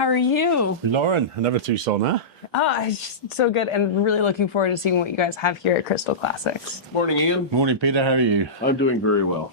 How are you? Lauren, another Tucson, huh? Oh, it's just so good, and really looking forward to seeing what you guys have here at Crystal Classics. Morning, Ian. Morning, Peter. How are you? I'm doing very well.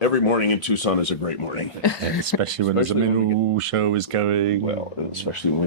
Every morning in Tucson is a great morning. Especially when there's a mineral show is going. Well, especially when we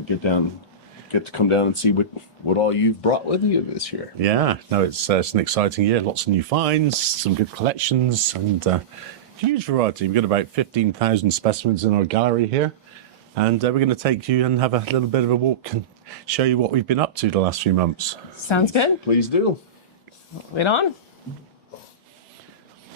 get to come down and see what all you've brought with you this year. Yeah, no, it's an exciting year. Lots of new finds, some good collections, and huge variety. We've got about 15,000 specimens in our gallery here. And we're going to take you and have a little bit of a walk and show you what we've been up to the last few months. Sounds good. Please do. Lead on.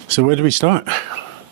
So where do we start?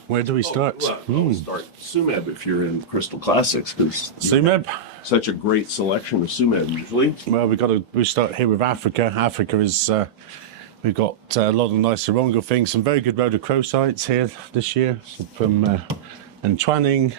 Where do we start? We'll start Sumeb if you're in Crystal Classics, because Sumeb? Such a great selection of Sumeb usually. Well, we start here with Africa. Africa is, we've got a lot of nice Orongo things, some very good rhodochrosites here this year from Antwanning.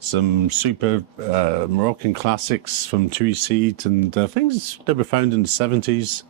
Some super Moroccan classics from Tuisit and things that were found in the 70s.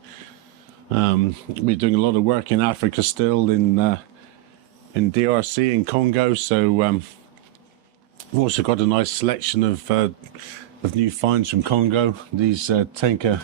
We're doing a lot of work in Africa still, in DRC, in Congo. So we've also got a nice selection of new finds from Congo. These Tenka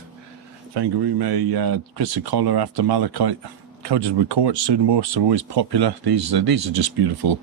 Fangarume chrysocolla after malachite coated with quartz pseudomorphs are always popular. These are just beautiful.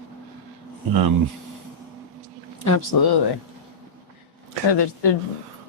Absolutely.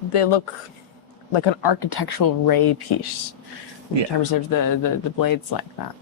They look like an architectural ray piece in terms of the blades like that.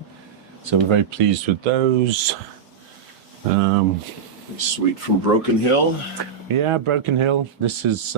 So we're very pleased with those. Sweet from Broken Hill. Yeah, Broken Hill. This is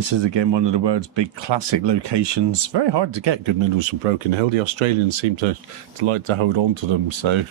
again one of the world's big classic locations. Very hard to get good minerals from Broken Hill. The Australians seem to like to hold on to them. So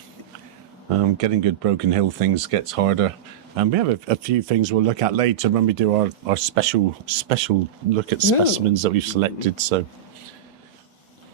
getting good Broken Hill things gets harder. And we have a few things we'll look at later when we do our special look at specimens that we've selected. So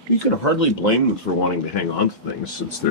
You can hardly blame them for wanting to hang on to things since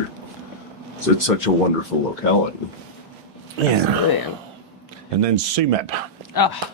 it's such a wonderful locality. yeah. And then Sumeb. Oh,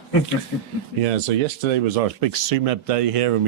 Yeah, so yesterday was our big Sumeb day here, and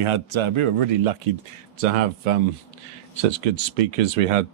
we were really lucky to have such good speakers. We had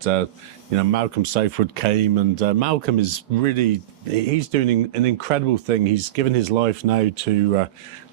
Malcolm Southwood came, and Malcolm is he's doing an incredible thing. He's given his life now to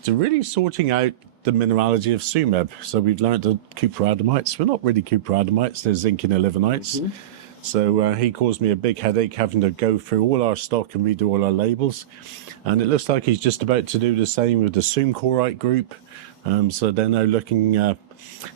really sorting out the mineralogy of Sumeb. So we've learned that cuproadamites, we're not really cuproadamites, they're zinc and illivanites. Mm-hmm. So he caused me a big headache having to go through all our stock and redo all our labels. And it looks like he's just about to do the same with the Sumcorite group. So they're now looking,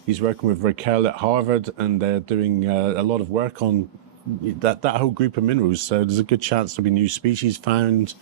he's working with Raquel at Harvard, and they're doing a lot of work on that whole group of minerals. So there's a good chance there'll be new species found.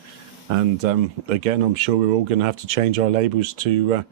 And again, I'm sure we're all going to have to change our labels to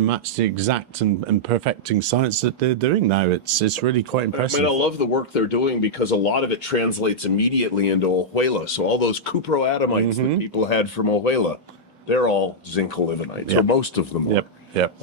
match the exact and perfecting science that they're doing now. It's really quite impressive. I mean, I love the work they're doing because a lot of it translates immediately into Ohuela. So all those cuproadamites that people had from Ohuela, they're all zinc olivinites, or most of them are. Yep.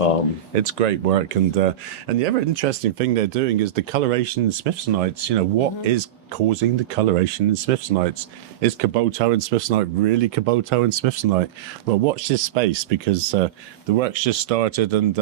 It's great work, and the other interesting thing they're doing is the coloration in smithsonites. What is causing the coloration in smithsonites? Is Caboto and smithsonite really Caboto and smithsonite? Well, watch this space, because the work's just started, and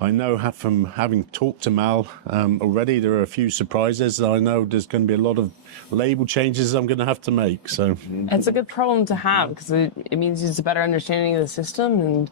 I know from having talked to Mal already, there are a few surprises. I know there's going to be a lot of label changes I'm going to have to make. So it's a good problem to have, because it means it's a better understanding of the system, and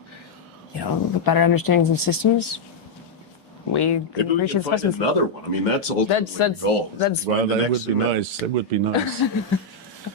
with better understandings of systems, we can Maybe we can find another one. I mean, that's ultimately the goal. Well, that would be nice. It would be nice.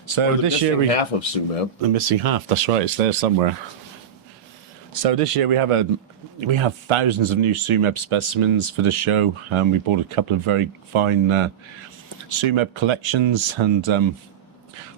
So this year we half of Sumeb. The missing half. That's right. It's there somewhere. So this year we have thousands of new Sumeb specimens for the show. We bought a couple of very fine Sumeb collections, and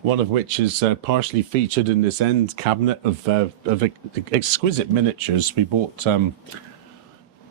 one of which is partially featured in this end cabinet of exquisite miniatures. We bought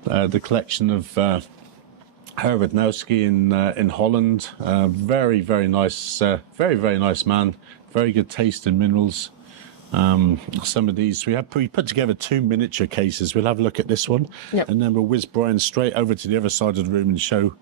the collection of Herward Nowski in Holland. Very, very nice, very nice man. Very good taste in minerals. Some of these we put together 2 miniature cases. We'll have a look at this one, and then we'll whiz Brian straight over to the other side of the room and show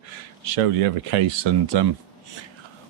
the other case. And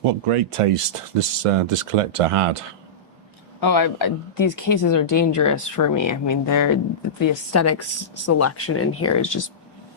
what great taste this collector had. These cases are dangerous for me. I mean, the aesthetics selection in here is just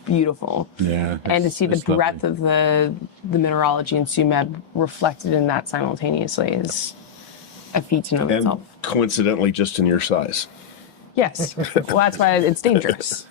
beautiful. Yeah. And to see the breadth lovely. of the mineralogy in Sumeb reflected in that simultaneously is a feat in of And itself. coincidentally, just in your size. Yes. Well, that's why it's dangerous.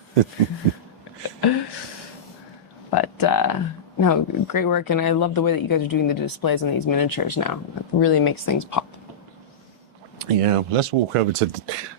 But no, great work, and I love the way that you guys are doing the displays on these miniatures now. It really makes things pop. Yeah, let's walk over to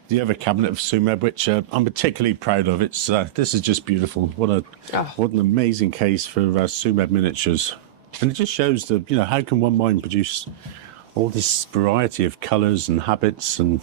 the other cabinet of Sumeb, which I'm particularly proud of. It's this is just beautiful. What an amazing case for Sumeb miniatures, and it just shows the how can one mind produce all this variety of colours and habits and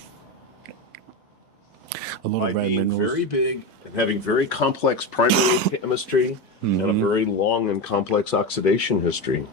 a lot By of rare being minerals. very big and having very complex primary chemistry and a very long and complex oxidation history.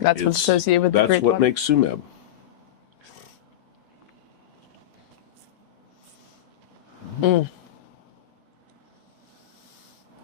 That's what's associated with the That's great what one. makes Sumeb.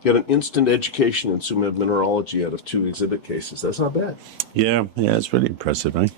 Get an instant education in Sumeb mineralogy out of 2 exhibit cases. That's not bad. Yeah, it's really impressive, eh?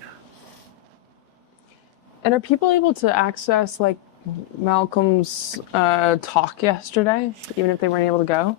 And are people able to access like Malcolm's talk yesterday, even if they weren't able to go?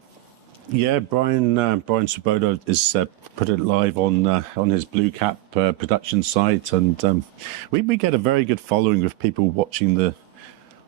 Yeah, Brian Svoboda is put it live on his Blue Cap production site, and we get a very good following of people watching the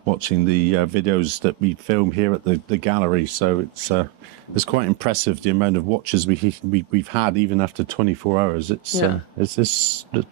videos that we film here at the gallery. So it's quite impressive the amount of watchers we've had even after 24 hours. It's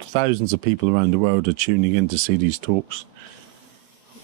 thousands of people around the world are tuning in to see these talks.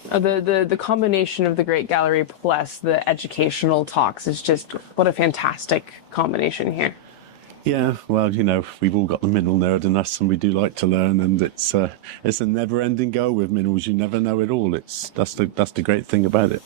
The combination of the Great Gallery plus the educational talks is just what a fantastic combination here. Yeah, well, we've all got the mineral nerd in us, and we do like to learn, and it's a never-ending go with minerals. You never know it all. That's the great thing about it.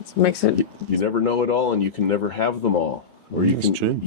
It makes it. You never know it all, and you can never have them all, or you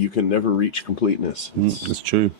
can never reach completeness. That's true.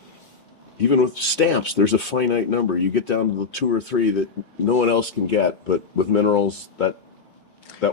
Even with stamps, there's a finite number. You get down to the 2 or 3 that no one else can get, but with minerals, that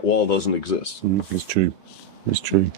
wall doesn't exist. It's true. It's true.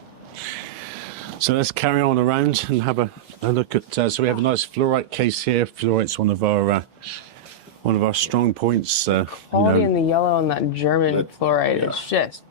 So let's carry on around and have a look at. So we have a nice fluorite case here. Fluorite's one of our strong points. Quality in the yellow on that German fluorite is just.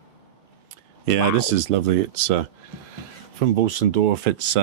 Yeah, this is lovely. It's from Bolsendorf. It's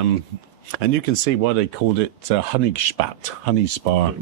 and you can see why they called it honey spar.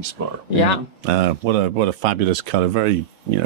Yeah. What a fabulous color. Very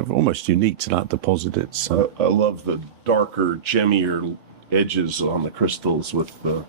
almost unique to that deposit. It's. I love the darker, gemmier edges on the crystals with the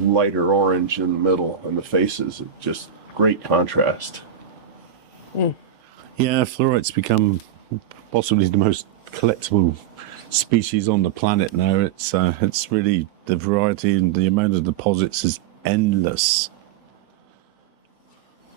lighter orange in the middle and the faces. It's just great contrast. Yeah, fluorite's become possibly the most collectible species on the planet now. It's really, the variety and the amount of deposits is endless.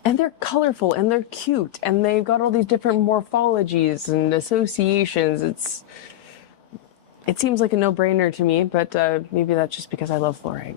And they're colorful and they're cute and they've got all these different morphologies and associations. It seems like a no-brainer to me, but maybe that's just because I love fluorite,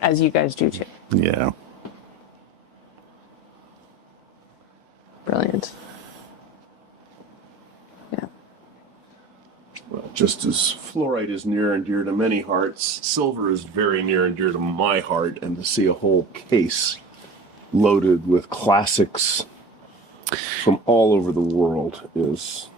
as you guys do too. Yeah. Brilliant. Yeah. Well, just as fluorite is near and dear to many hearts, silver is very near and dear to my heart, and to see a whole case loaded with classics from all over the world is...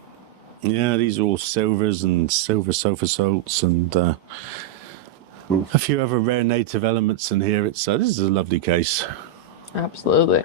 Yeah, these are all silvers and silver sulfur salts and a few other rare native elements in here. This is a lovely case. Absolutely.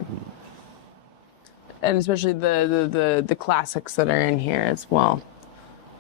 And especially the classics that are in here as well.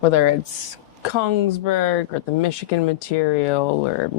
Whether it's Kongsberg or the Michigan material or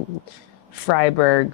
Freiberg.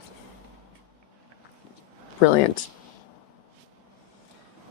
Brilliant.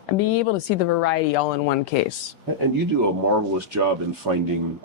And being able to see the variety all in one case. And you do a marvelous job in finding,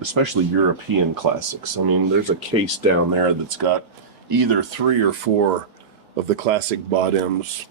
especially European classics. I mean, there's a case down there that's got either 3 or 4 of the classic Bodems,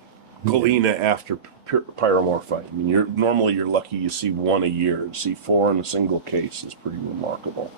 Galena after pyromorphite. I mean, normally you're lucky you see 1 a year. To see 4 in a single case is pretty remarkable.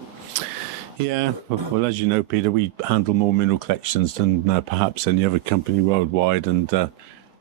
Yeah, well, as you know, Peter, we handle more mineral collections than perhaps any other company worldwide, and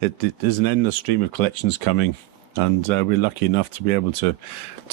there's an endless stream of collections coming, and we're lucky enough to be able to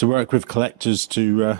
work with collectors to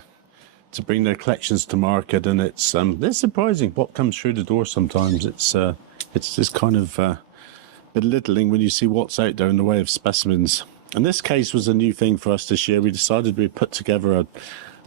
bring their collections to market, and it's surprising what comes through the door sometimes. It's just kind of belittling when you see what's out there in the way of specimens. And this case was a new thing for us this year. We decided we'd put together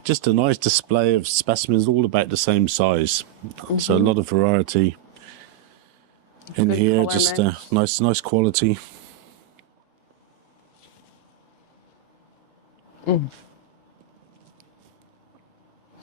just a nice display of specimens all about the same size. Mm-hmm. So a lot of variety in good here, color just mix. nice quality.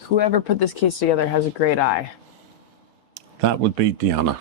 Whoever put this case together has a great eye. That would be Deanna.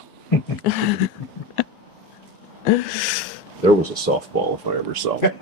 There was a softball if I ever saw one.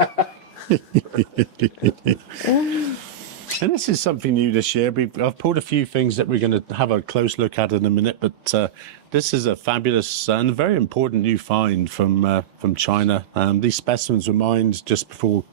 And this is something new this year. I've pulled a few things that we're going to have a close look at in a minute, but this is a fabulous and very important new find from China. These specimens were mined just before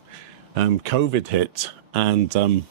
COVID hit, and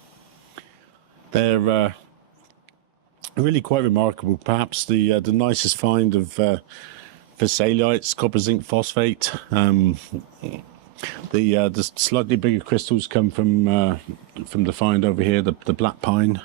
they're really quite remarkable. Perhaps the nicest find of Vesalites, copper zinc phosphate. The slightly bigger crystals come from the find over here, the black pine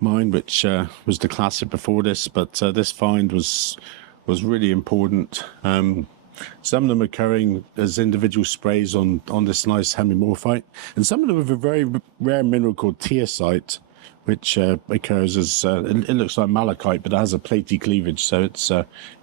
mine, which was the classic before this, but this find was really important. Some of them occurring as individual sprays on this nice hemimorphite, and some of them with a very rare mineral called teosite, which occurs as it looks like malachite, but it has a platy cleavage, so it's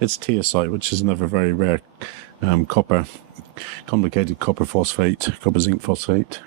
teosite, which is another very rare complicated copper zinc phosphate.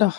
Oh,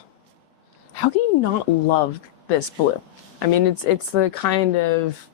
how can you not love this blue? I mean, it's the kind of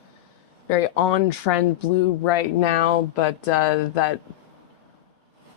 very on-trend blue right now, but that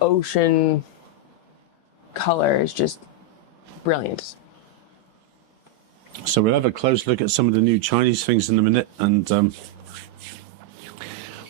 ocean color is just brilliant. So we'll have a close look at some of the new Chinese things in a minute, and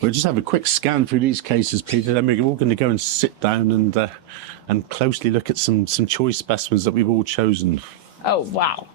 we'll just have a quick scan through these cases, Peter. Then we're all going to go and sit down and closely look at some choice specimens that we've all chosen. Oh wow,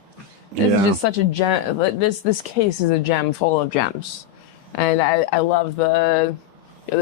this is just such a gem. This case is a gem full of gems, and I love the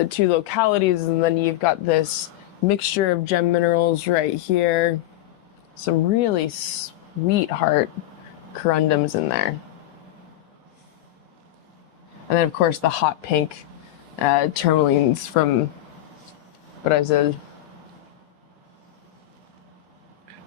two localities, and then you've got this mixture of gem minerals right here. Some really sweetheart corundums in there, and then of course the hot pink tourmalines from Brazil.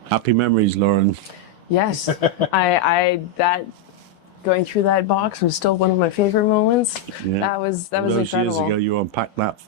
Happy memories, Lauren. Yes, I that going through that box was still one of my favorite moments. Yeah. That was Those incredible. years ago, you unpacked that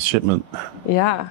shipment. Yeah,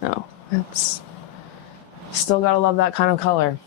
no, it's still gotta love that kind of color.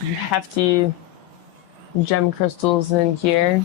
Hefty gem crystals in here.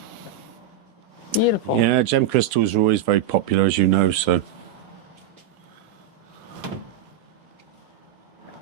Beautiful. Yeah, gem crystals are always very popular, as you know, so.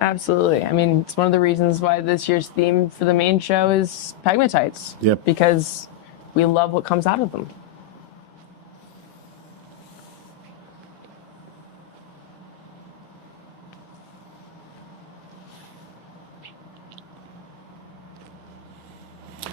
Absolutely. I mean, it's one of the reasons why this year's theme for the main show is pegmatites. Yep. Because we love what comes out of them.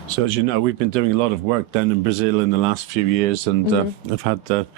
So as you know, we've been doing a lot of work down in Brazil in the last few years, and I've had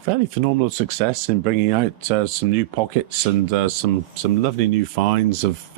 fairly phenomenal success in bringing out some new pockets and some lovely new finds of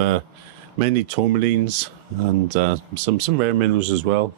mainly tourmalines and some rare minerals as well.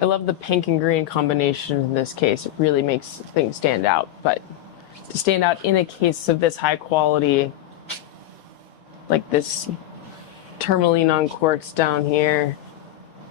I love the pink and green combination in this case. It really makes things stand out. But to stand out in a case of this high quality, like this tourmaline on quartz down here.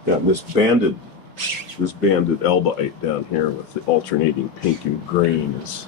Yeah, this banded elbaite down here with the alternating pink and green is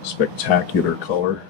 a spectacular color.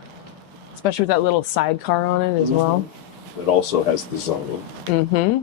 Especially with that little sidecar on it as well. It also has the zone. I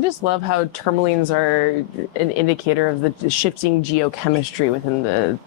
just love how tourmalines are an indicator of the shifting geochemistry within the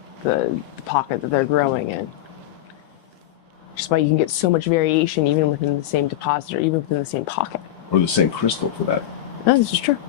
pocket that they're growing in. Which is why you can get so much variation even within the same deposit or even within the same pocket. Or the same crystal for that. No, this is true.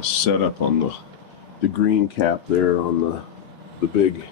Set up on the green cap there on the big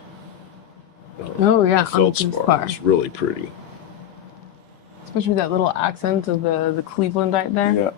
Oh yeah, on the feldspar. It's really pretty. Especially with that little accent of the Clevelandite there. Yeah.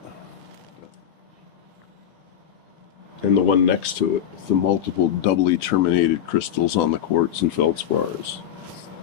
And the one next to it, with the multiple doubly terminated crystals on the quartz and feldspar is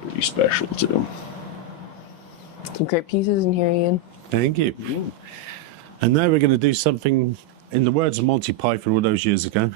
pretty special too. Some great pieces in here, Ian. Thank you. And now we're going to do something, in the words of Monty Python all those years ago,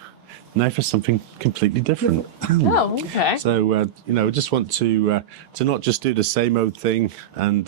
now for something completely different. Oh, okay. So, we just want to not just do the same old thing. And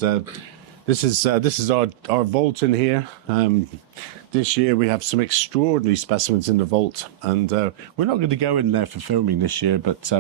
this is our vault in here. This year we have some extraordinary specimens in the vault, and we're not going to go in there for filming this year. But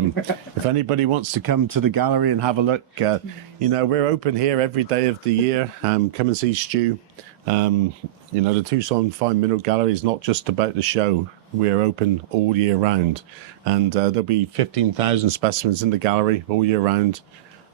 if anybody wants to come to the gallery and have a look, we're open here every day of the year. Come and see Stu. The Tucson Fine Mineral Gallery is not just about the show. We're open all year round, and there'll be 15,000 specimens in the gallery all year round.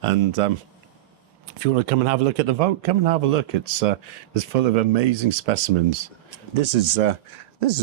And if you want to come and have a look at the vault, come and have a look. It's full of amazing specimens. This is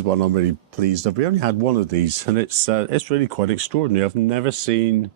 one I'm really pleased of. We only had one of these, and it's really quite extraordinary. I've never seen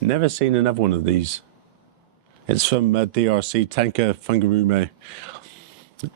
another one of these. It's from DRC, Tanka Fungarume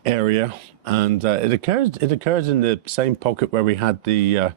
area, and it occurs in the same pocket where we had the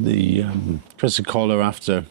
chrysocolla after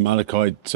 malachite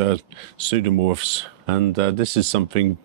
pseudomorphs, and this is something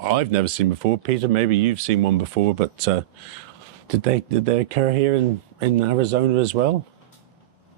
I've never seen before. Peter, maybe you've seen one before, but did they occur here in Arizona as well?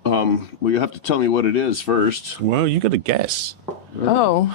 Well, you have to tell me what it is first. Well, you got to guess. Oh.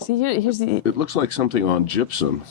See, here's the... It looks like something on gypsum.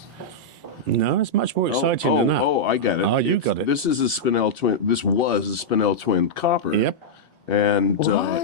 No, it's much more exciting than that. Oh, I got it. Oh, you got it. This is a Spinel twin. This was a Spinel twin copper. Yep. And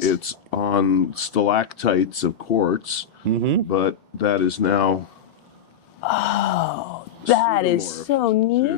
it's on stalactites of quartz, but that is now... Oh, that is so neat.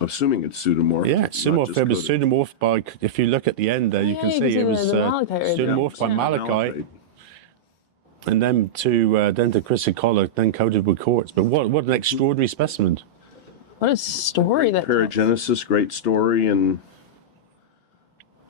Assuming it's pseudomorph. Yeah, it's pseudomorph. It was pseudomorphed by, if you look at the end there, you can see it was pseudomorphed by malachite. And then to chrysocolla, then coated with quartz. But what an extraordinary specimen. What a story that... Paragenesis, great story, and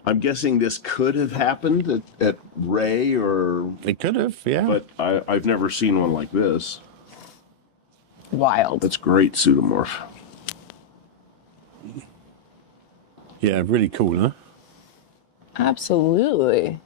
I'm guessing this could have happened at Ray or... It could have, yeah. But I've never seen one like this. Wild. That's great pseudomorph. Yeah, really cool, huh? Absolutely.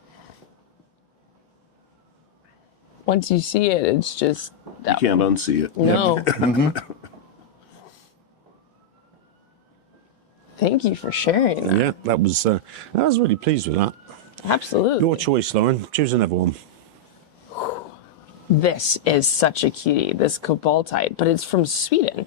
Once you see it, it's just... You can't unsee it. No. Thank you for sharing that. Yeah, I was really pleased with that. Absolutely. Your choice, Lauren. Choose another one. This is such a cutie, this cobaltite, but it's from Sweden.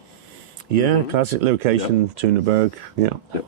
Yeah, classic location, Tunaberg. Yeah. Yep.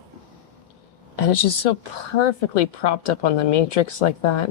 And it's just so perfectly propped up on the matrix like that.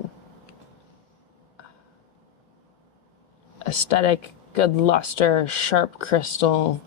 Aesthetic, good luster, sharp crystal.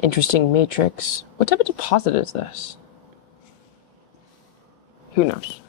Interesting matrix. What type of deposit is this? Who knows?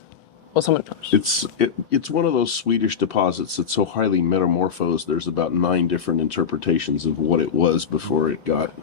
Well, someone knows. It's one of those Swedish deposits that's so highly metamorphosed. There's about 9 different interpretations of what it was before it got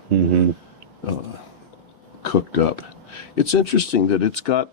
cooked up. It's interesting that it's got,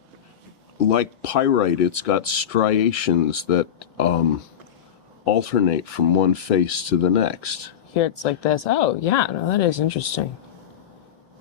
like pyrite, it's got striations that alternate from one face to the next. Here it's like this. Oh, yeah, no, that is interesting.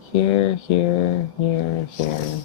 Here, here, here, here.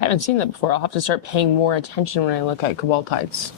I haven't seen that before. I'll have to start paying more attention when I look at cobaltites.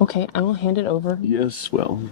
Okay, I will hand it over. Yes, well,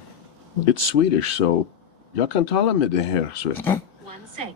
it's Swedish, so jag kan tala med det här. Så. 1 sec.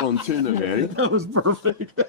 On Tunaberg. That was perfect.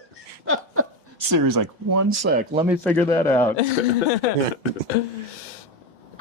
Siri's like, 1 sec, let me figure that out.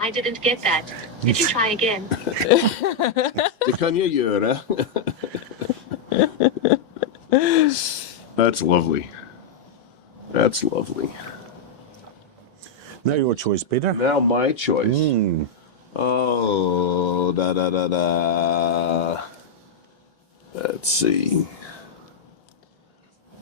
I didn't get that. Did you try again? Det kan jag göra. That's lovely. That's lovely. Now your choice, Peter. Now my choice. Oh, da. Let's see.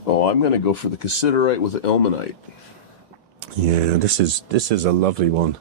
Oh, I'm going to go for the cassiterite with the ilmenite. Yeah, this is a lovely one.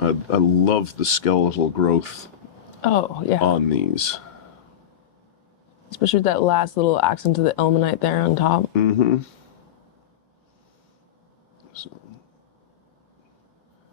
I love the skeletal growth Oh, yeah. on these. Especially with that last little accent of the ilmenite there on top. So,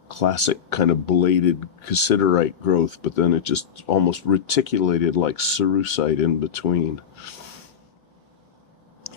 classic kind of bladed cassiterite growth, but then it just almost reticulated like cerussite in between.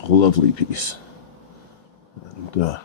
Lovely piece. And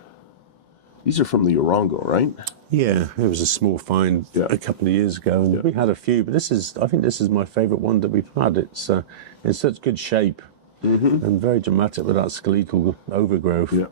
these are from the Orongo, right? Yeah, it was a small find a couple of years ago, and we had a few, but I think this is my favourite one that we've had. It's in such good shape and very dramatic with that skeletal overgrowth. Yeah.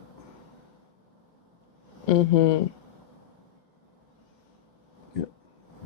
Yeah.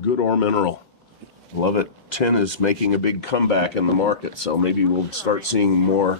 Good ore mineral. Love it. Tin is making a big comeback in the market, so maybe we'll start seeing more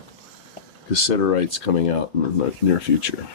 cassiterite coming out in the near future.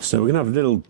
So we're going to have a little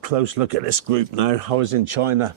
close look at this group now. I was in China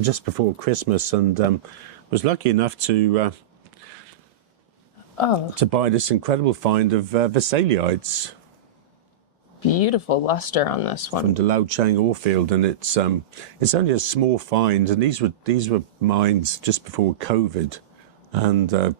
just before Christmas and was lucky enough to buy this incredible find of Vesaliites Beautiful luster on this from one. the Laochang ore field, and it's only a small find, and these were mines just before COVID, and the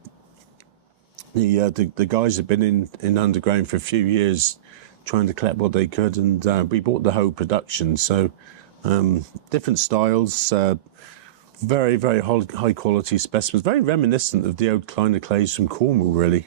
guys have been in underground for a few years trying to collect what they could, and we bought the whole production. So different styles, very, very high quality specimens, very reminiscent of the old Kleiner clays from Cornwall, really.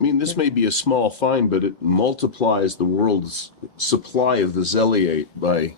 I mean, this may be a small find, but it multiplies the world's supply of the Vesaliite by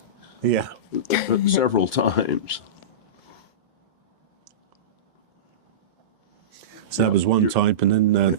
several times. So that was one type, and then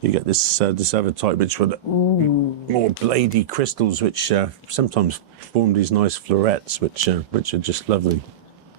you get this other type, which were more bladey crystals, which sometimes form these nice florets, which are just lovely.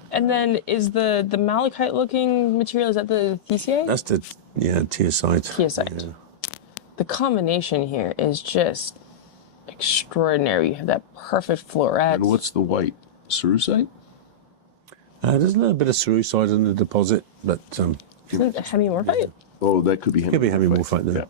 And then is the malachite-looking material, is that the thesiite? That's the teosite. Teosite. Yeah. The combination here is just extraordinary. You have that perfect floret. And what's the white? Cerussite? There's a little bit of cerussite in the deposit, but Is it hemimorphite? Oh, that could be hemimorphite. could be hemimorphite there. Yeah.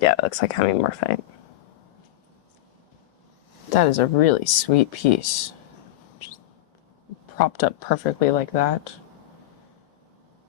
Yeah, it looks like hemimorphite. That is a really sweet piece. Just propped up perfectly like that.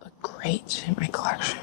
Look great in my collection.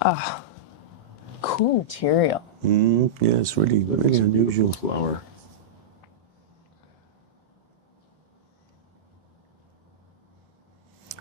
Ah, cool material. Yeah, it's really unusual. Flower.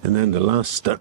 And then the last type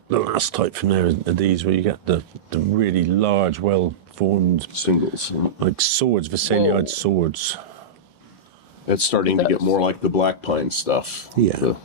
from there are these, where you get the really large, well-formed Singles. like swords, Vesaliite swords. It's starting to get more like the black pine stuff. Yeah. The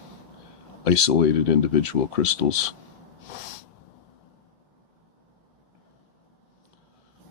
isolated individual crystals.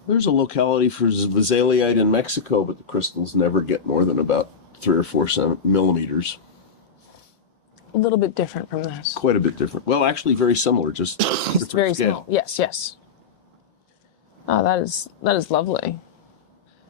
There's a locality for Vesaliite in Mexico, but the crystals never get more than about 3 or 4 millimeters. A little bit different from this. Quite a bit different. Well, actually very similar, just It's different very scale. small. Yes, yes. Oh, that is lovely.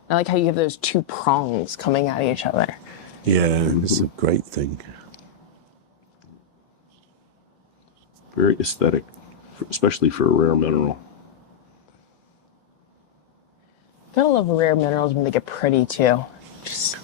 I like how you have those two prongs coming at each other. Yeah, it's a great thing. Very aesthetic, especially for a rare mineral. Gotta love rare minerals when they get pretty too. Just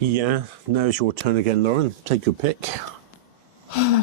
Yeah, now it's your turn again, Lauren. Take your pick.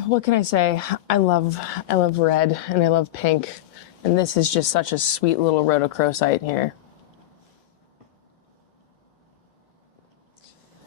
what can I say? I love red and I love pink, and this is just such a sweet little rhodochrosite here.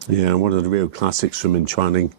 Yeah, one of the real classics from Entraning.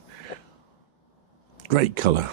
Great colour.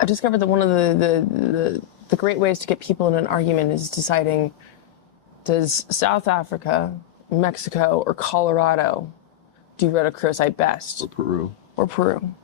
I've discovered that one of the great ways to get people in an argument is deciding, does South Africa, Mexico, or Colorado do rhodochrosite best? Or Peru.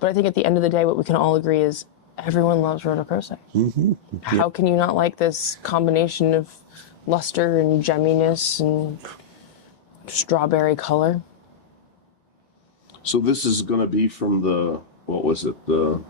But I think at the end of the day, what we can all agree is everyone loves rhodochrosite. How can you not like this combination of luster and gemminess and strawberry color? So this is going to be from the, what was it, the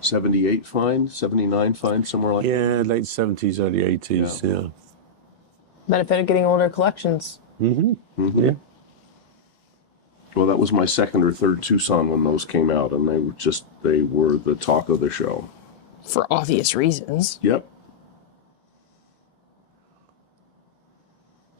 78 find, 79 find, somewhere like that? Yeah, late 70s, early 80s, yeah. Benefit of getting older collections. Yeah. Well, that was my second or third Tucson when those came out, and they were the talk of the show. For obvious reasons. Yep.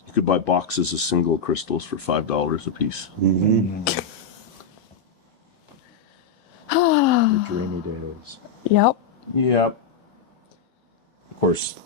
You could buy boxes of single crystals for $5 a piece. The dreamy days. Yep. Yep. Of course,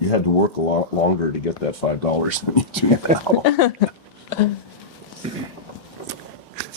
you had to work a lot longer to get that $5 than you do now.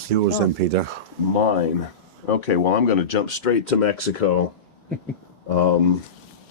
Yours then, Peter. Mine. Okay, well, I'm going to jump straight to Mexico.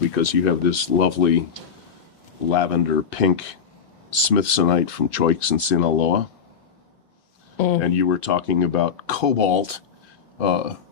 because you have this lovely lavender pink Smithsonite from Choix and Sinaloa. And you were talking about cobalt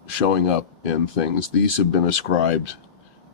showing up in things. These have been ascribed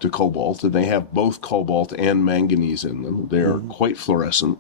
to cobalt, and they have both cobalt and manganese in them. They're quite fluorescent.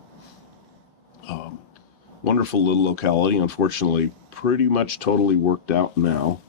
Wonderful little locality. Unfortunately, pretty much totally worked out now.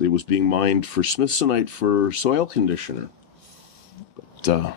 It was being mined for Smithsonite for soil conditioner. But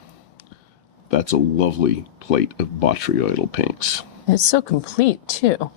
that's a lovely plate of botryoidal pinks. It's so complete, too.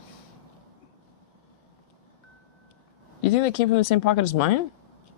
You think they came from the same pocket as mine?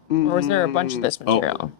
Or was there a bunch of this material?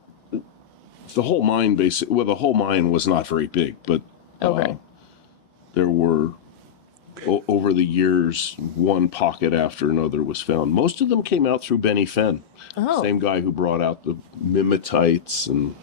The whole mine, the whole mine was not very big, but Okay. there were, over the years, one pocket after another was found. Most of them came out through Benny Fenn. Oh. Same guy who brought out the mimetites and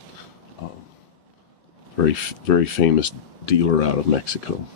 very, very famous dealer out of Mexico.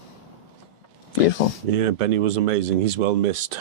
Beautiful. Yeah, Benny was amazing. He's well missed.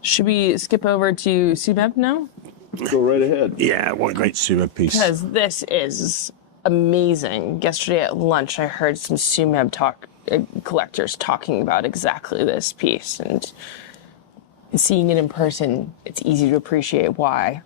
Should we skip over to Sumeb now? Go right ahead. Yeah, what a great Sumeb piece. Because this is amazing. Yesterday at lunch, I heard some Sumeb collectors talking about exactly this piece, and seeing it in person, it's easy to appreciate why.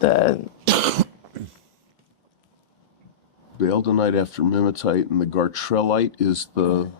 The Aldenite after mimetite, and the gartrellite is the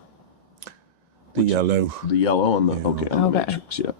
yellow. yellow on the on the Okay. matrix. Yeah.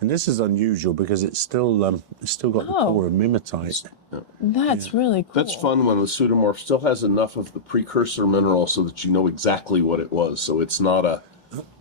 And this is unusual because it's still got the core of mimetite. that's really cool. That's fun when the pseudomorph still has enough of the precursor mineral so that you know exactly what it was. So it's not a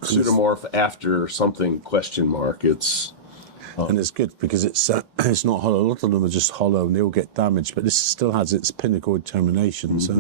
pseudomorph after something question mark. It's And it's good because it's not hollow. A lot of them are just hollow and they all get damaged, but this still has its pinnacle termination. So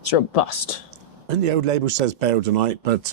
It's robust. and the old label says Baildonite, but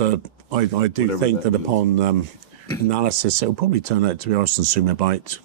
I do Whatever think that that upon analysis, it'll probably turn out to be Arsene Sumebite.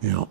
Yeah.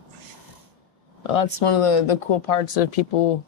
Well, that's one of the cool parts of people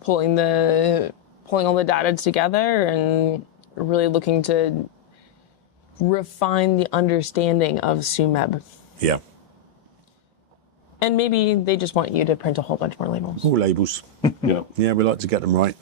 pulling all the data together and really looking to refine the understanding of Sumeb. Yeah. And maybe they just want you to print a whole bunch more labels. All labels. yeah. Yeah, we like to get them right.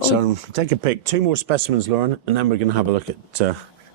So take a pick. 2 more specimens, Lauren, and then we're going to have a look at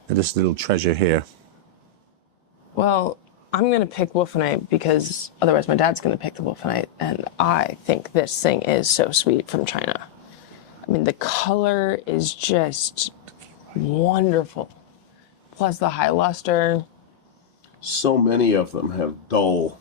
this little treasure here. Well, I'm going to pick wolfenite because otherwise my dad's going to pick the wolfenite, and I think this thing is so sweet from China. I mean, the color is just wonderful. Plus the high luster. So many of them have dull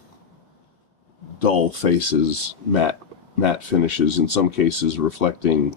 faces, matte finishes. In some cases, reflecting,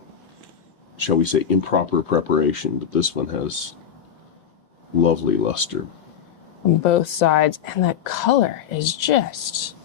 shall we say, improper preparation. But this one has lovely luster. On both sides, and that color is just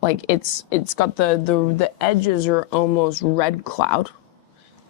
like it's got the edges are almost red cloud,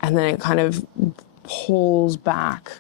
and then it kind of pulls back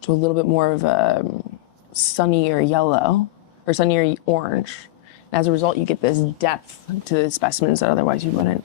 to a little bit more of a sunnier yellow or sunnier orange. And as a result, you get this depth to the specimens that otherwise you wouldn't.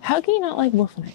How can you not like wolfenite?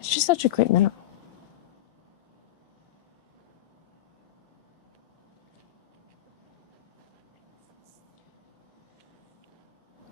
It's just such a great mineral.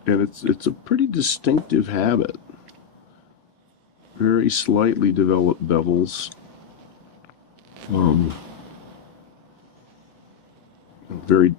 And it's a pretty distinctive habit. Very slightly developed bevels. The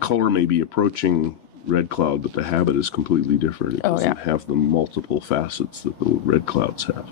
color may be approaching red cloud, but the habit is completely different. It doesn't have the multiple facets that the red clouds have.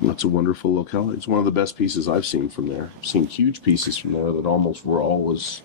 And that's a wonderful locality. It's one of the best pieces I've seen from there. I've seen huge pieces from there that almost were always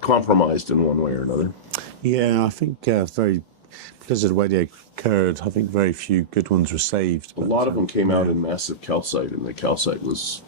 compromised in one way or another. Yeah, I think because of the way they occurred, I think very few good ones were saved. A lot of them came out in massive calcite, and the calcite was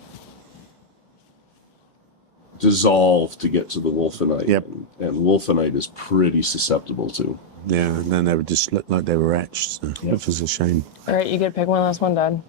dissolved to get to the wolfenite. Yep. And wolfenite is pretty susceptible to. Yeah, and then they would just look like they were etched, which is a shame. All right, you get to pick one last one, Dad.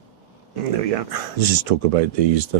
There we go. Let's just talk about these.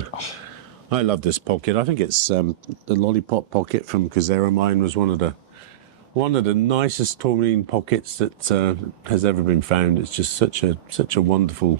I love this pocket. I think it's the lollipop pocket from Kazera Mine was one of the nicest tourmaline pockets that has ever been found. It's just such a wonderful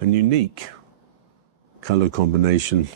and unique color combination.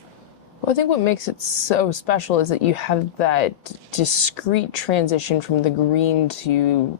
Well, I think what makes it so special is that you have that discrete transition from the green to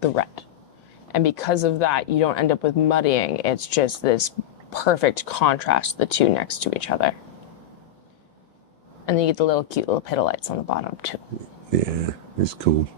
the red. And because of that, you don't end up with muddying. It's just this perfect contrast, the two next to each other. And then you get the little cute little petalites on the bottom too. Yeah, it's cool.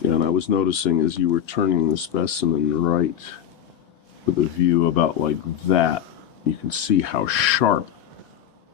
Yeah, and I was noticing as you were turning the specimen right with a view about like that, you can see how sharp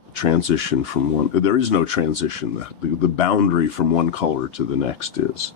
the transition from one, there is no transition, the boundary from one color to the next is.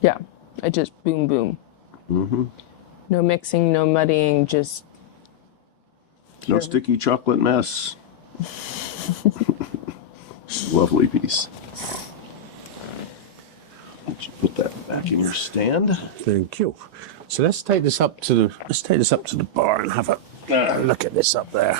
Yeah, it just boom, boom. Mm-hmm. No mixing, no muddying, just... No sticky chocolate mess. Lovely piece. Would you put that back in your stand? Thank you. So let's take this up to the bar and have a look at this up there.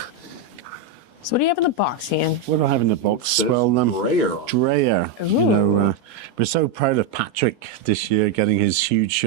So what do you have in the box, Ian? What do I have in the box? It says Well, Dreyer. Dreyer. You know, we're so proud of Patrick this year getting his huge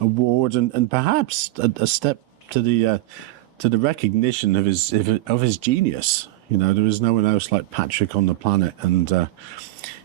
award, and perhaps a step to the recognition of his genius. You know, there is no one else like Patrick on the planet, and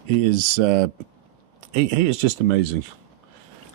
he is just amazing.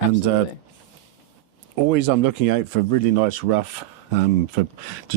Absolutely. And always, I'm looking out for really nice rough. To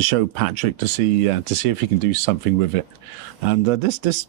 show Patrick to see if he can do something with it, and this is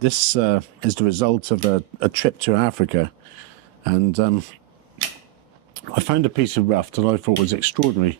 the result of a trip to Africa, and I found a piece of rough that I thought was extraordinary,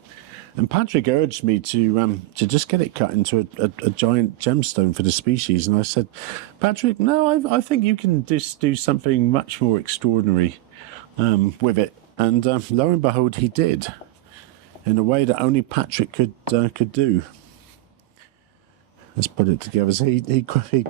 and Patrick urged me to just get it cut into a giant gemstone for the species, and I said, Patrick, no, I think you can just do something much more extraordinary with it, and lo and behold, he did. In a way that only Patrick could do. Let's put it together. So he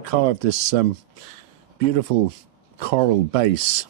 carved this beautiful coral base,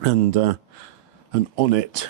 and on it,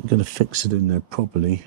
I'm going to fix it in there properly.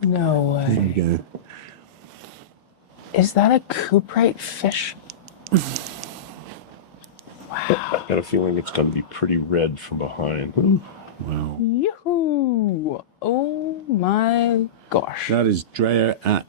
No way. There we go. Is that a cuprite fish? I've got a feeling it's going to be pretty red from behind. Wow. Yoo-hoo! Oh my gosh. That is Dreyer at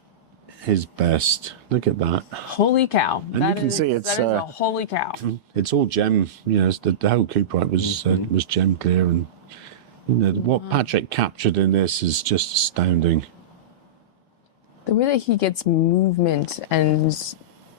his best. Look at that. Holy cow. And you can see it's, that is a holy cow. It's all gem. You know, the whole cuprite was gem clear, and you know what Patrick captured in this is just astounding. The way that he gets movement and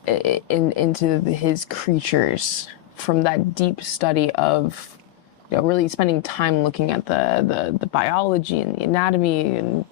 into his creatures from that deep study of, you know, really spending time looking at the biology and the anatomy and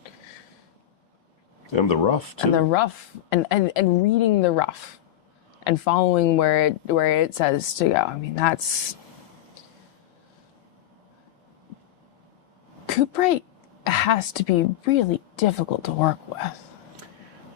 the rough too. and the rough and reading the rough and following where it says to go. I mean, that's cuprite has to be really difficult to work with.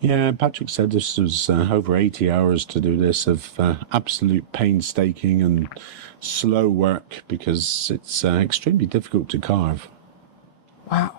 Yeah, Patrick said this was over 80 hours to do this of absolute painstaking and slow work because it's extremely difficult to carve. Wow.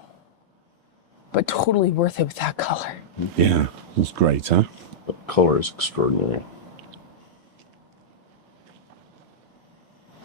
But totally worth it with that color. Yeah, it's great, huh? The color is extraordinary.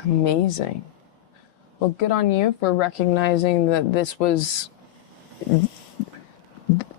Amazing. Well, good on you for recognizing that this was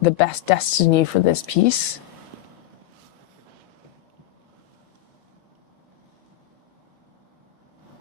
the best destiny for this piece.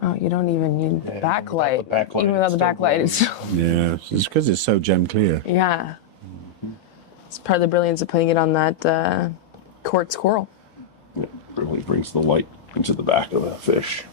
Oh, you don't even need the backlight. Even without the backlight, it's Yeah, it's because it's so gem clear. yeah. It's part of the brilliance of putting it on that quartz coral. It really brings the light into the back of the fish.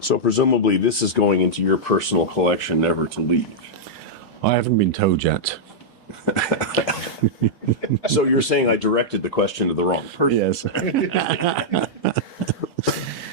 So presumably this is going into your personal collection, never to leave. I haven't been told yet. So you're saying I directed the question to the wrong person? Yes.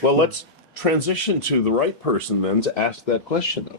Well, let's transition to the right person then to ask that question of.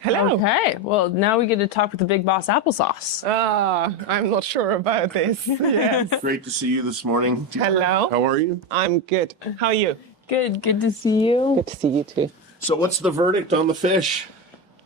Hello. Okay, well, now we get to talk with the big boss applesauce. I'm not sure about this. Yes. Great to see you this morning. Hello. How are you? I'm good. How are you? Good to see you. Good to see you too. So what's the verdict on the fish?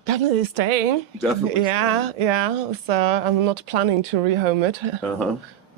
Definitely staying. Definitely Yeah. So I'm not planning to rehome it.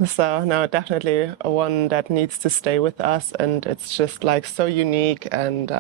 So no, definitely one that needs to stay with us, and it's just like so unique. And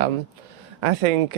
I think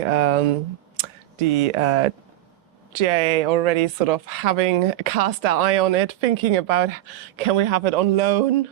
the GIA already sort of having cast their eye on it, thinking about can we have it on loan,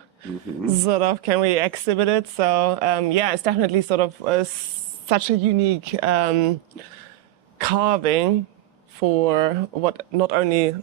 sort of can we exhibit it. So yeah, it's definitely sort of such a unique carving for what not only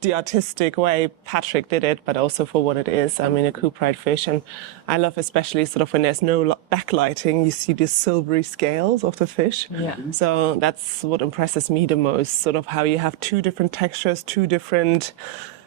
the artistic way Patrick did it, but also for what it is. I mean, a cooperite fish, and I love especially sort of when there's no backlighting, you see the silvery scales of the fish. Yeah. So that's what impresses me the most, sort of how you have two different textures, two different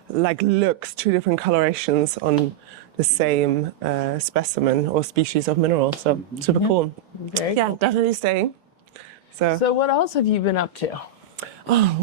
like looks, two different colorations on the same specimen or species of mineral. So super cool. Very Yeah, cool. definitely staying. So what else have you been up to?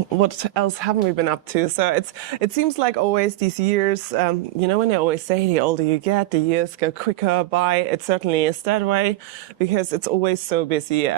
What else haven't we been up to? So it seems like always these years, you know, when they always say the older you get, the years go quicker by. It certainly is that way because it's always so busy.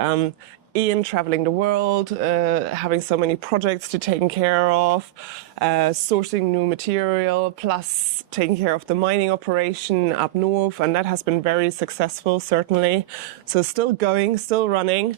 Ian traveling the world, having so many projects to take care of, sourcing new material, plus taking care of the mining operation up north, and that has been very successful, certainly. So still going, still running,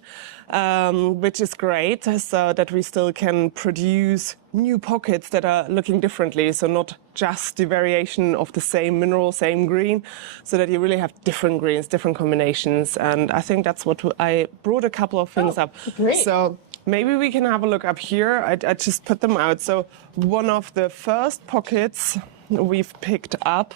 which is great, so that we still can produce new pockets that are looking differently, so not just the variation of the same mineral, same green, so that you really have different greens, different combinations. And I think that's what I brought a couple of things up. great. So maybe we can have a look up here. I just put them out. So one of the first pockets we've picked up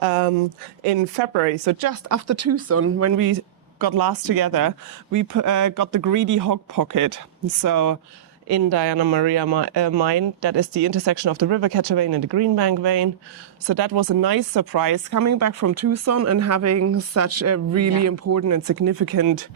in February, so just after Tucson, when we got last together, we got the greedy hog pocket. So in Diana Maria mine, that is the intersection of the river catcher vein and the Greenbank vein. So that was a nice surprise coming back from Tucson and having such a really important and significant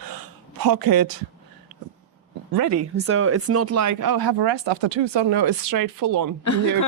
pocket ready. So it's not like, oh, have a rest after Tucson. No, it's straight full on. You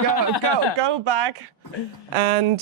go back. And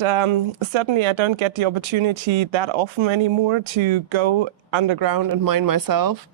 certainly I don't get the opportunity that often anymore to go underground and mine myself.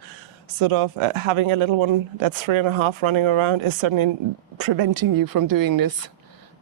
Sort of having a little one that's 3.5 running around is certainly preventing you from doing this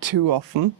too often.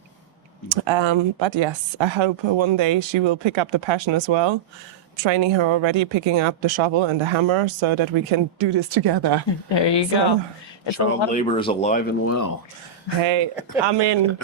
But yes, I hope one day she will pick up the passion as well. Training her already, picking up the shovel and the hammer so that we can do this together. There you go. It's a Child lot of- labor is alive and well. Hey, I mean,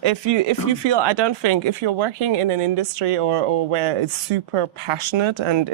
if you feel, I don't think, if you're working in an industry or where it's super passionate and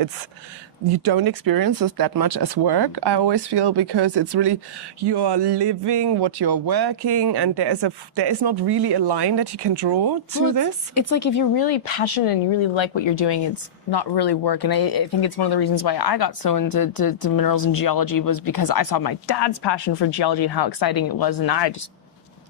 you don't experience this that much as work, I always feel, because it's really, you're living what you're working, and there is not really a line that you can draw to Well, this. It's like if you're really passionate and you really like what you're doing, it's not really work. And I think it's one of the reasons why I got so into to minerals and geology was because I saw my dad's passion for geology and how exciting it was, and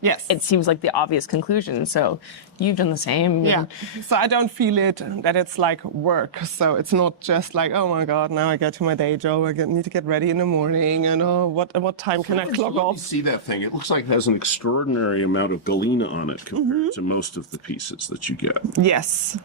Yes. it seems like the obvious conclusion. So you've done the same. Yeah. So I don't feel it that it's like work. So it's not just like, oh my God, now I go to my day job. Need to get ready in the morning, and what time can I clock Let me off? see that thing. It looks like it has an extraordinary amount of galena on it compared to most of the pieces that you get. Yes.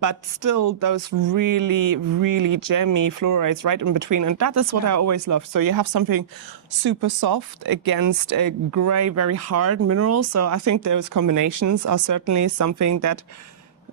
But still those really, really gemmy fluorides right in between. And that is what I always love. So you have something super soft against a gray, very hard mineral. So I think those combinations are certainly something that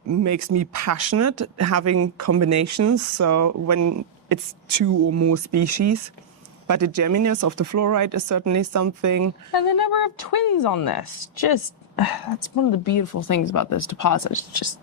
makes me passionate, having combinations. So when it's 2 or more species. But the gemminess of the fluoride is certainly something. And the number of twins on this, that's one of the beautiful things about this deposit. It's just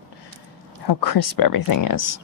how crisp everything is.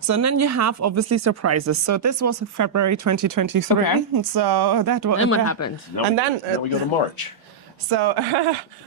So then you have obviously surprises. So this was February 2023. Okay. So that was. Then what happened? Now we go to March. So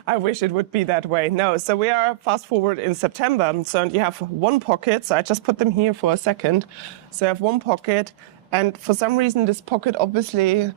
I wish it would be that way. No, so we are fast forward in September. So you have one pocket. So I just put them here for a second. So I have one pocket. And for some reason, this pocket obviously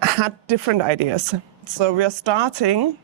had different ideas. So we are starting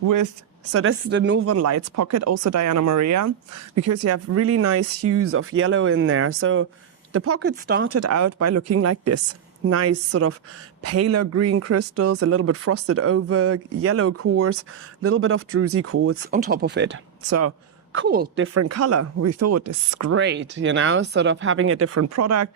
with, so this is the Northern Lights pocket, also Diana Maria, because you have really nice hues of yellow in there. So the pocket started out by looking like this. Nice sort of paler green crystals, a little bit frosted over, yellow cores, a little bit of druzy quartz on top of it. So cool, different color. We thought this is great, you know, sort of having a different product.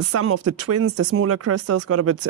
Some of the twins, the smaller crystals, got a bit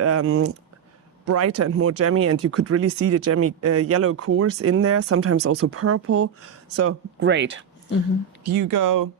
brighter and more gemmy, and you could really see the gemmy yellow cores in there, sometimes also purple. So great. You go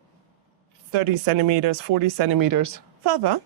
30 centimeters, 40 centimeters further,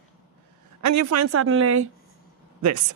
and you find suddenly this.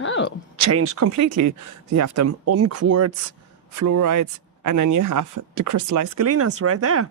Oh. Changed completely. So you have them on quartz, fluorides, and then you have the crystallized galenas right there.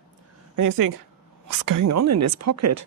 And you think, what's going on in this pocket?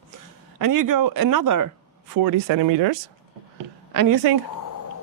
And you go another 40 centimeters, and you think,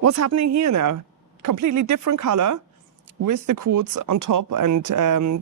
what's happening here now? Completely different color with the quartz on top, and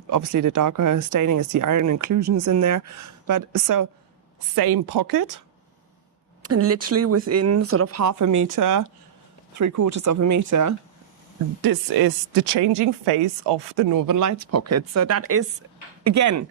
obviously the darker staining is the iron inclusions in there. But so same pocket, and literally within sort of half a meter, 3/4 of a meter, this is the changing face of the Northern Lights pocket. So that is, again,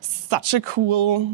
such a cool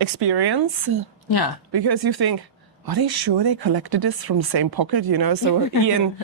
experience. Yeah. Because you think, are they sure they collected this from the same pocket? You know, so Ian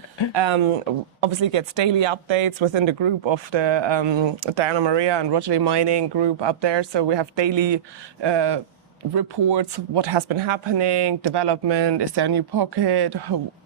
obviously gets daily updates within the group of the Diana Maria and Roger Mining group up there. So we have daily reports, what has been happening, development, is there a new pocket,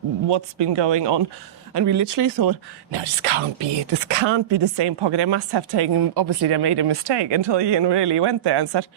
what's been going on. And we literally thought, no, this can't be the same pocket. They must have taken, obviously they made a mistake, until Ian really went there and said,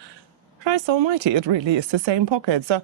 Christ almighty, it really is the same pocket. So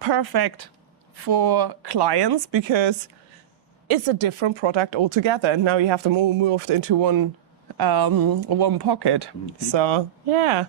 perfect for clients because it's a different product altogether. And now you have them all moved into one pocket. So yeah,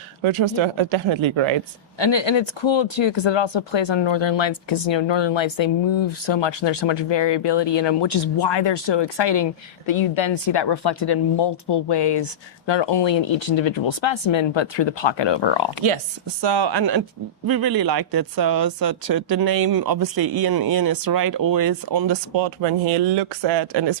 which was definitely great. And it's cool too because it also plays on Northern Lights because Northern Lights, they move so much and there's so much variability in them, which is why they're so exciting that you then see that reflected in multiple ways, not only in each individual specimen but through the pocket overall. Yes. So and we really liked it. So to the name, obviously Ian is right always on the spot when he looks at and is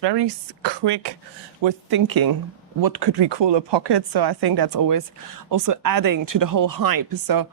very quick with thinking. What could we call a pocket? So I think that's always also adding to the whole hype. So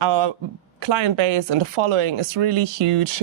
our client base and the following is really huge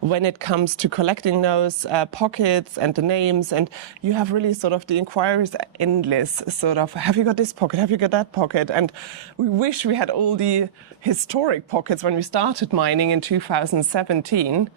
when it comes to collecting those pockets and the names. And you have really sort of the inquiries endless, sort of, have you got this pocket? Have you got that pocket? And we wish we had all the historic pockets when we started mining in 2017,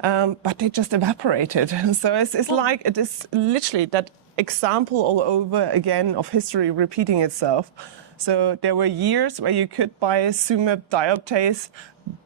but they just evaporated. So it's like, it is literally that example all over again of history repeating itself. So there were years where you could buy a Sumeb dioptase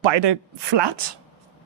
by the flat,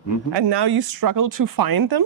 and now you struggle to find them.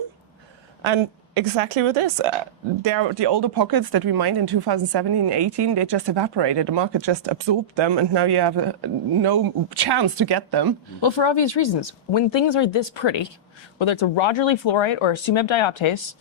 And exactly with this, the older pockets that we mined in 2017, 18, they just evaporated. The market just absorbed them, and now you have no chance to get them. Well, for obvious reasons. When things are this pretty, whether it's a Roger Lee fluorite or a Sumeb dioptase,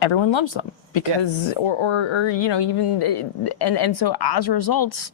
everyone loves them because, or even, and so as a result,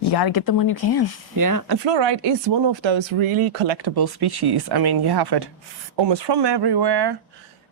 you got to get them when you can. Yeah, and fluorite is one of those really collectible species. I mean, you have it almost from everywhere,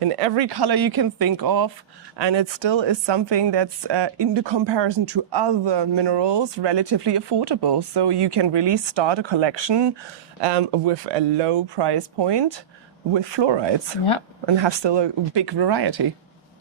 in every color you can think of, and it still is something that's, in the comparison to other minerals, relatively affordable. So you can really start a collection with a low price point with fluorides, and have still a big variety.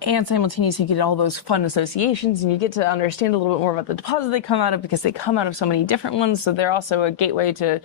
And simultaneously, you get all those fun associations, and you get to understand a little bit more about the deposit they come out of because they come out of so many different ones. So they're also a gateway to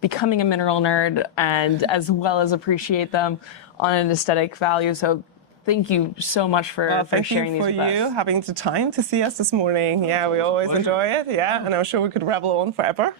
becoming a mineral nerd, and as well as appreciate them on an aesthetic value. So thank you so much for sharing these with us. Thank you for having the time to see us this morning. Yeah, we always enjoy it. Yeah, and I'm sure we could ramble on forever.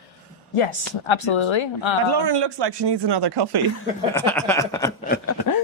Yes, absolutely. But Lauren looks like she needs another coffee.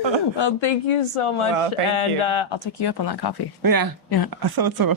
Well, thank you so much. Well, thank you. I'll take you up on that coffee. Yeah, I thought so.